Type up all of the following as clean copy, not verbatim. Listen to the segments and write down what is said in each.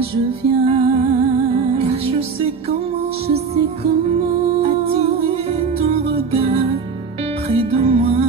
je viens. Car je sais comment attirer ton regard près de moi,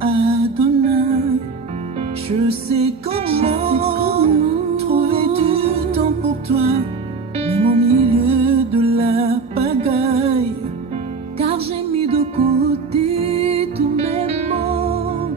Adonai. Je sais comment trouver du temps pour toi, même au milieu de la pagaille. Car j'ai mis de côté tous mes maux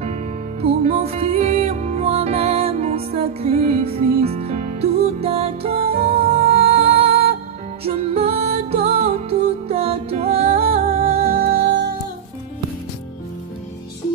pour m'offrir moi-même mon sacrifice. Tout à toi, je me donne tout à toi.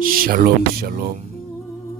Shalom, shalom.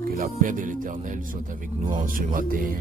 Que la paix de l'Éternel soit avec nous en ce matin.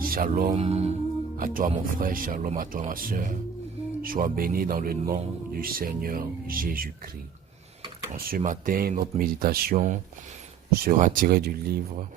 Shalom à toi mon frère, shalom à toi ma soeur. Sois béni dans le nom du Seigneur Jésus-Christ. En ce matin, notre méditation sera tirée du livre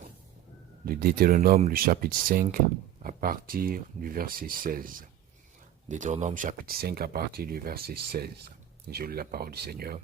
de Deutéronome, le chapitre 5, à partir du verset 16. Deutéronome, chapitre 5, à partir du verset 16. Je lis la parole du Seigneur.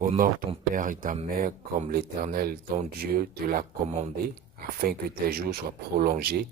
Honore ton père et ta mère comme l'Éternel, ton Dieu, te l'a commandé, afin que tes jours soient prolongés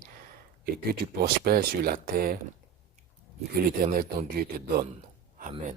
et que tu prospères sur la terre et que l'Éternel, ton Dieu, te donne. Amen.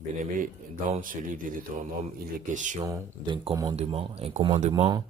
Bien-aimés, dans ce livre de Deutéronome, il est question d'un commandement, un commandement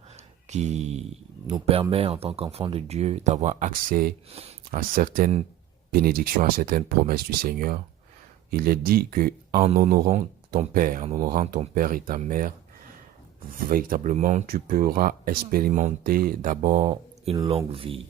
qui nous permet, en tant qu'enfants de Dieu, d'avoir accès à certaines bénédictions, à certaines promesses du Seigneur. Il est dit que en honorant ton père et ta mère, véritablement, tu pourras expérimenter d'abord une longue vie.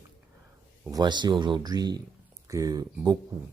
Voici aujourd'hui que beaucoup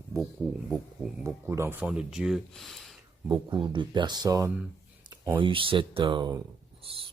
d'enfants de Dieu, beaucoup de personnes ont eu cette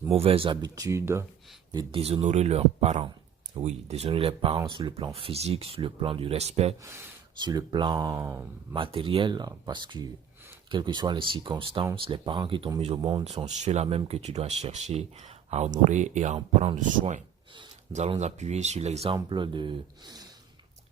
mauvaise habitude de déshonorer leurs parents. Oui, déshonorer les parents sur le plan physique, sur le plan du respect, sur le plan matériel, parce que quelles que soient les circonstances, les parents qui t'ont mis au monde sont ceux-là même que tu dois chercher à honorer et à en prendre soin. Nous allons appuyer sur l'exemple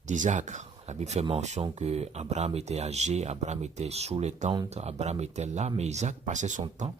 d'Isaac. La Bible fait mention que Abraham était âgé, Abraham était sous les tentes, Abraham était là, mais Isaac passait son temps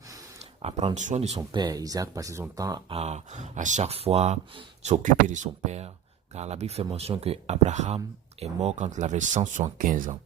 à prendre soin de son père. Isaac passait son temps à chaque fois s'occuper de son père, car la Bible fait mention que Abraham est mort quand il avait 175 ans.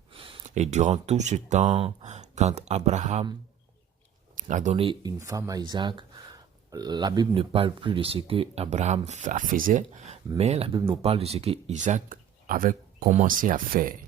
Et durant tout ce temps, quand Abraham a donné une femme à Isaac, la Bible ne parle plus de ce que Abraham faisait, mais la Bible nous parle de ce que Isaac avait commencé à faire.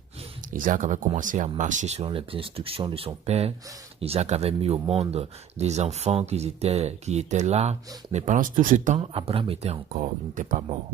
Isaac avait commencé à marcher selon les instructions de son père. Isaac avait mis au monde des enfants qui étaient là. Mais pendant tout ce temps, Abraham était encore, il n'était pas mort.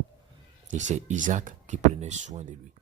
Et c'est Isaac qui prenait soin de lui.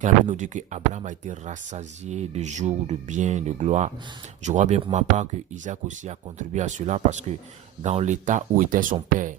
Quand la Bible nous dit qu'Abraham a été rassasié de jours, de biens, de gloire, je crois bien pour ma part que Isaac aussi a contribué à cela, parce que dans l'état où était son père,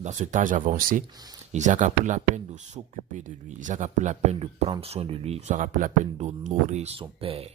dans cet âge avancé, Isaac a pris la peine de s'occuper de lui. Isaac a pris la peine de prendre soin de lui. Isaac a pris la peine d'honorer son père.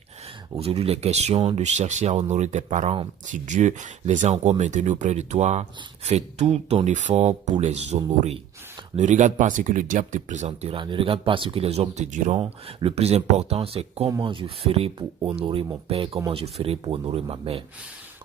Aujourd'hui, les questions de chercher à honorer tes parents, si Dieu les a encore maintenus auprès de toi, fais tout ton effort pour les honorer. Ne regarde pas ce que le diable te présentera. Ne regarde pas ce que les hommes te diront. Le plus important, c'est comment je ferai pour honorer mon père, comment je ferai pour honorer ma mère.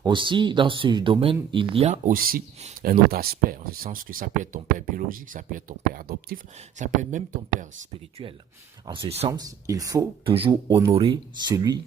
Aussi, dans ce domaine, il y a aussi un autre aspect, en ce sens que ça peut être ton père biologique, ça peut être ton père adoptif, ça peut être même ton père spirituel. En ce sens, il faut toujours honorer celui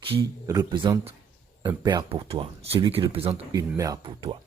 qui représente un père pour toi, celui qui représente une mère pour toi.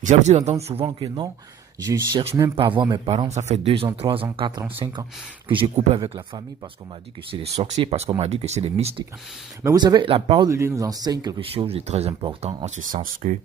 J'ai l'habitude d'entendre souvent que non, je cherche même pas à voir mes parents, ça fait 2 ans, 3 ans, 4 ans, 5 ans que j'ai coupé avec la famille parce qu'on m'a dit que c'est des sorciers, parce qu'on m'a dit que c'est des mystiques. Mais vous savez, la parole de Dieu nous enseigne quelque chose de très important, en ce sens que,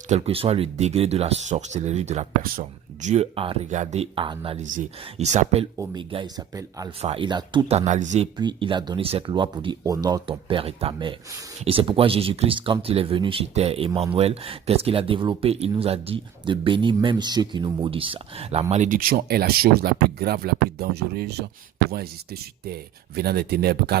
quel que soit le degré de la sorcellerie de la personne, Dieu a regardé, a analysé. Il s'appelle Oméga, il s'appelle Alpha. Il a tout analysé, puis il a donné cette loi pour dire honore ton père et ta mère. Et c'est pourquoi Jésus-Christ, quand il est venu sur terre, Emmanuel, qu'est-ce qu'il a développé? Il nous a dit de bénir même ceux qui nous maudissent. La malédiction est la chose la plus grave, la plus dangereuse pouvant exister sur terre, venant des ténèbres, car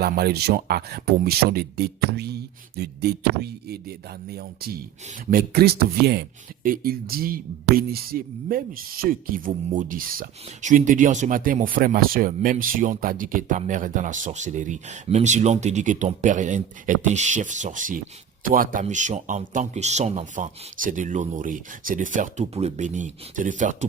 la malédiction a pour mission de détruire et d'anéantir. Mais Christ vient et il dit bénissez même ceux qui vous maudissent. Je viens de te dire ce matin, mon frère, ma soeur, même si on t'a dit que ta mère est dans la sorcellerie, même si l'on te dit que ton père est un chef sorcier, Toi, ta mission en tant que son enfant, c'est de l'honorer, c'est de faire tout pour le bénir, c'est de faire tout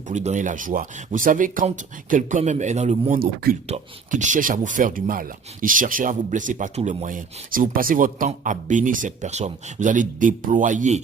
pour lui donner la joie. Vous savez, quand quelqu'un même est dans le monde occulte, qu'il cherche à vous faire du mal, il cherchera à vous blesser par tous les moyens. Si vous passez votre temps à bénir cette personne, vous allez déployer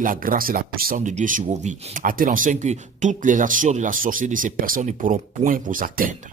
la grâce et la puissance de Dieu sur vos vies, à tel enseigne que toutes les actions de la sorcellerie de ces personnes ne pourront point vous atteindre.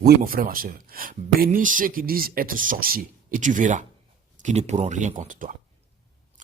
Oui, mon frère, ma soeur, bénis ceux qui disent être sorciers, et tu verras qui ne pourront rien contre toi.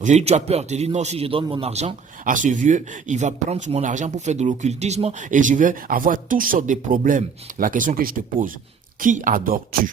Aujourd'hui, tu as peur, tu dis non, si je donne mon argent à ce vieux, il va prendre mon argent pour faire de l'occultisme et je vais avoir toutes sortes de problèmes. La question que je te pose, qui adores-tu?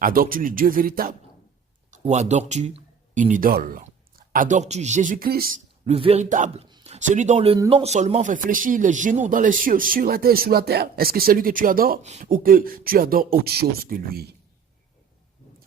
Adores-tu le Dieu véritable ou adores-tu une idole? Adores-tu Jésus-Christ, le véritable? Celui dont le nom seulement fait fléchir les genoux dans les cieux, sur la terre, sous la terre? Est-ce que c'est lui que tu adores ou que tu adores autre chose que lui?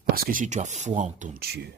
Parce que si tu as foi en ton Dieu,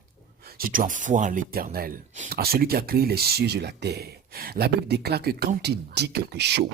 si tu as foi en l'Éternel, en celui qui a créé les cieux et la terre, la Bible déclare que quand il dit quelque chose,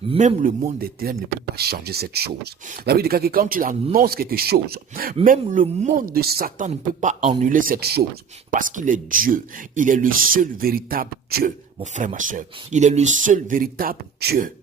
même le monde des ténèbres ne peut pas changer cette chose. La Bible déclare que quand il annonce quelque chose, même le monde de Satan ne peut pas annuler cette chose. Parce qu'il est Dieu. Il est le seul véritable Dieu, mon frère, ma soeur. Il est le seul véritable Dieu.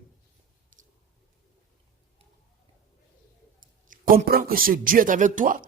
Comprends que ce Dieu est avec toi.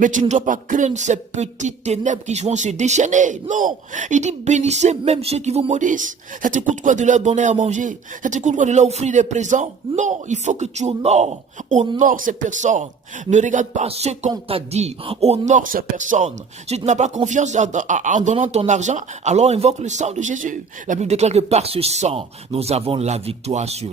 Mais tu ne dois pas craindre ces petites ténèbres qui vont se déchaîner. Non. Il dit bénissez même ceux qui vous maudissent. Ça te coûte quoi de leur donner à manger? Ça te coûte quoi de leur offrir des présents? Non. Il faut que tu honores. Honore ces personnes. Ne regarde pas ce qu'on t'a dit. Honore ces personnes. Si tu n'as pas confiance en donnant ton argent, alors invoque le sang de Jésus. La Bible déclare que par ce sang, nous avons la victoire sur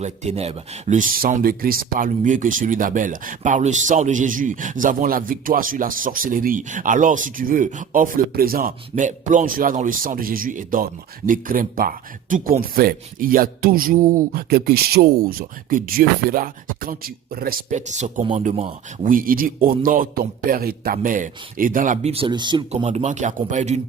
les ténèbres. Le sang de Christ parle mieux que celui d'Abel. Par le sang de Jésus, nous avons la victoire sur la sorcellerie. Alors si tu veux, offre le présent, mais plonge-la dans le sang de Jésus et donne. Ne crains pas. Tout compte fait, il y a toujours quelque chose que Dieu fera quand tu respectes ce commandement. Oui, il dit honore ton père et ta mère. Et dans la Bible, c'est le seul commandement qui est accompagné d'une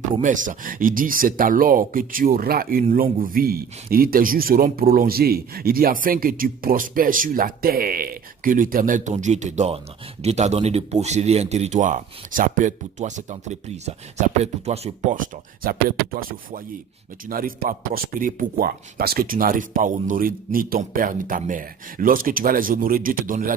promesse. Il dit c'est alors que tu auras une longue vie. Il dit tes jours seront prolongés. Il dit afin que tu prospères sur la terre que l'Éternel ton Dieu te donne. Dieu t'a donné de posséder un territoire. Ça peut être pour toi cette entreprise, ça peut être pour toi ce poste, ça peut être pour toi ce foyer, mais tu n'arrives pas à prospérer. Pourquoi? Parce que tu n'arrives pas à honorer ni ton père ni ta mère. Lorsque tu vas les honorer, Dieu te donnera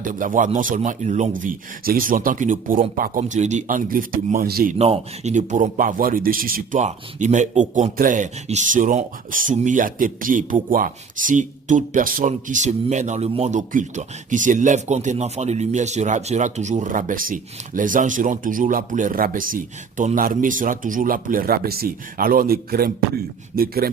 d'avoir non seulement une longue vie, c'est qui sous-entend qu'ils ne pourront pas, comme tu le dis, en griffe te manger. Non, ils ne pourront pas avoir le dessus sur toi, mais au contraire, ils seront soumis à tes pieds. Pourquoi? Si toute personne qui se met dans le monde occulte, qui s'élève contre un enfant de lumière sera toujours rabaissé. Les anges seront toujours là pour les rabaisser. Ton armée sera toujours là pour les rabaisser. Alors ne crains plus, ne crains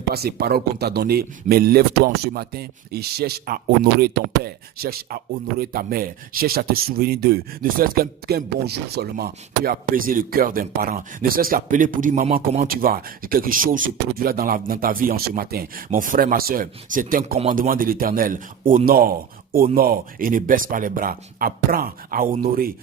pas ces paroles qu'on t'a données, mais lève-toi en ce matin et cherche à honorer ton père, cherche à honorer ta mère, cherche à te souvenir d'eux. Ne serait-ce qu'un bonjour seulement peut apaiser le cœur d'un parent. Ne serait-ce qu'appeler pour dire maman comment tu vas. Quelque chose se produira dans ta vie en ce matin. Mon frère, ma soeur, c'est un commandement de l'Éternel. Honore et ne baisse pas les bras. Apprends à honorer.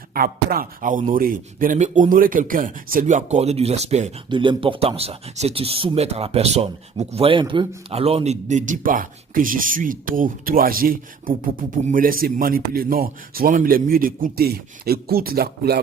Bien aimé, honorer quelqu'un, c'est lui accorder du respect, de l'importance. C'est te soumettre à la personne. Vous voyez un peu? Alors ne dis pas que je suis trop âgé pour me laisser manipuler. Non, souvent même il est mieux d'écouter. Écoute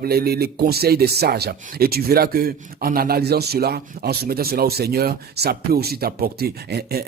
les conseils des sages et tu verras que en analysant cela, en soumettant cela au Seigneur, ça peut aussi t'apporter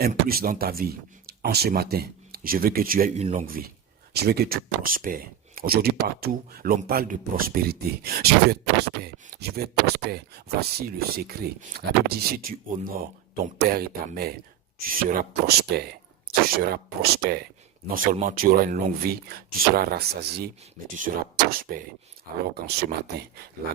un plus dans ta vie. En ce matin, je veux que tu aies une longue vie. Je veux que tu prospères. Aujourd'hui, partout, l'on parle de prospérité. Je veux être prospère. Je veux être prospère. Voici le secret. La Bible dit, si tu honores ton père et ta mère, tu seras prospère. Tu seras prospère. Non seulement tu auras une longue vie, tu seras rassasié, mais tu seras prospère. Alors qu'en ce matin, la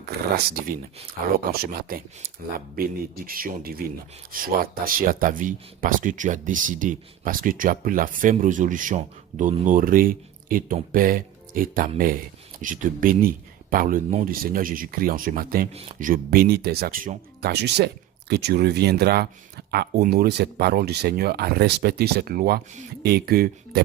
grâce divine, alors qu'en ce matin, la bénédiction divine soit attachée à ta vie parce que tu as décidé, parce que tu as pris la ferme résolution d'honorer et ton père et ta mère. Je te bénis par le nom du Seigneur Jésus-Christ en ce matin. Je bénis tes actions car je sais que tu reviendras à honorer cette parole du Seigneur, à respecter cette loi et que tes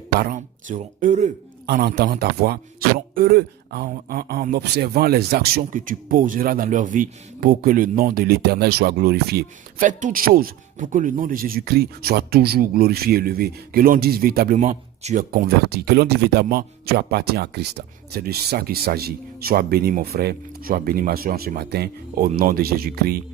parents seront heureux en entendant ta voix, seront heureux en observant les actions que tu poseras dans leur vie pour que le nom de l'Éternel soit glorifié. Fais toutes choses pour que le nom de Jésus-Christ soit toujours glorifié et élevé. Que l'on dise véritablement, tu es converti. Que l'on dise véritablement, tu appartiens à Christ. C'est de ça qu'il s'agit. Sois béni mon frère, sois béni ma soeur ce matin, au nom de Jésus-Christ.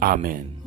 Amen.